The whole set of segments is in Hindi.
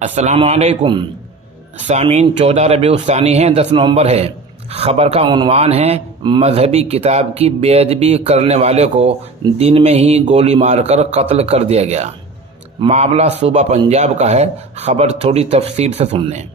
अस्सलामुअलैकुम सामीन। 14 रबीउल सानी है, 10 नवंबर है। ख़बर का उन्वान है, मजहबी किताब की बेअदबी करने वाले को दिन में ही गोली मारकर कत्ल कर दिया गया। मामला सूबा पंजाब का है। ख़बर थोड़ी तफसील से सुन लें।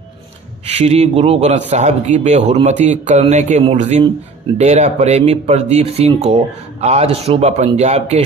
श्री गुरु ग्रंथ साहब की बेहुरमती करने के मुलजिम डेरा प्रेमी प्रदीप सिंह को आज सूबा पंजाब के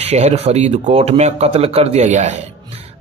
शहर फरीदकोट में कत्ल कर दिया गया है।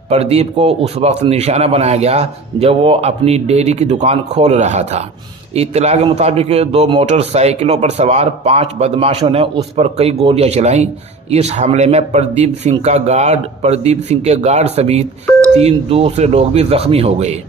प्रदीप को उस वक्त निशाना बनाया गया जब वो अपनी डेयरी की दुकान खोल रहा था। इत्तला के मुताबिक 2 मोटरसाइकिलों पर सवार 5 बदमाशों ने उस पर कई गोलियां चलाईं। इस हमले में प्रदीप सिंह के गार्ड समेत 3 दूसरे लोग भी जख्मी हो गए।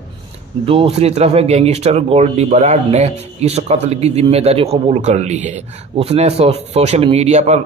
दूसरी तरफ गैंगस्टर गोल्डी बराड ने इस कत्ल की जिम्मेदारी कबूल कर ली है। उसने सोशल मीडिया पर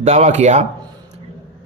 दावा किया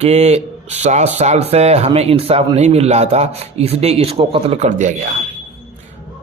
कि 7 साल से हमें इंसाफ नहीं मिल रहा था, इसलिए इसको कत्ल कर दिया गया।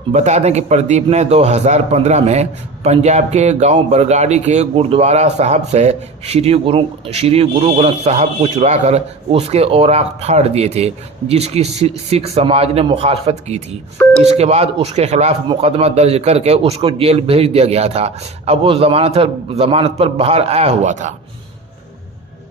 बता दें कि प्रदीप ने 2015 में पंजाब के गांव बरगाड़ी के गुरुद्वारा साहब से श्री गुरु ग्रंथ साहब को चुराकर उसके औराक फाड़ दिए थे, जिसकी सिख समाज ने मुखालफत की थी। इसके बाद उसके खिलाफ मुकदमा दर्ज करके उसको जेल भेज दिया गया था। अब वो जमानत पर बाहर आया हुआ था।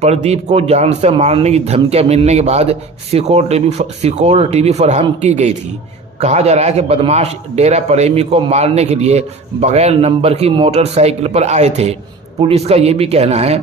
प्रदीप को जान से मारने की धमकियां मिलने के बाद सिक्योरिटी भी फराहम की गई थी। कहा जा रहा है कि बदमाश डेरा प्रेमी को मारने के लिए बगैर नंबर की मोटरसाइकिल पर आए थे। पुलिस का ये भी कहना है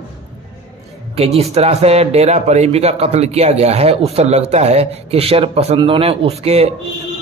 कि जिस तरह से डेरा प्रेमी का कत्ल किया गया है, उससे लगता है कि शर पसंदों ने उसके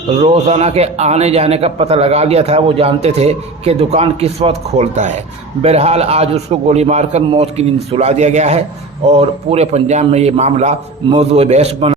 रोज़ाना के आने जाने का पता लगा लिया था। वो जानते थे कि दुकान किस वक्त खोलता है। बहरहाल आज उसको गोली मारकर मौत की नींद सुला दिया गया है और पूरे पंजाब में ये मामला मौजूद बहस बना।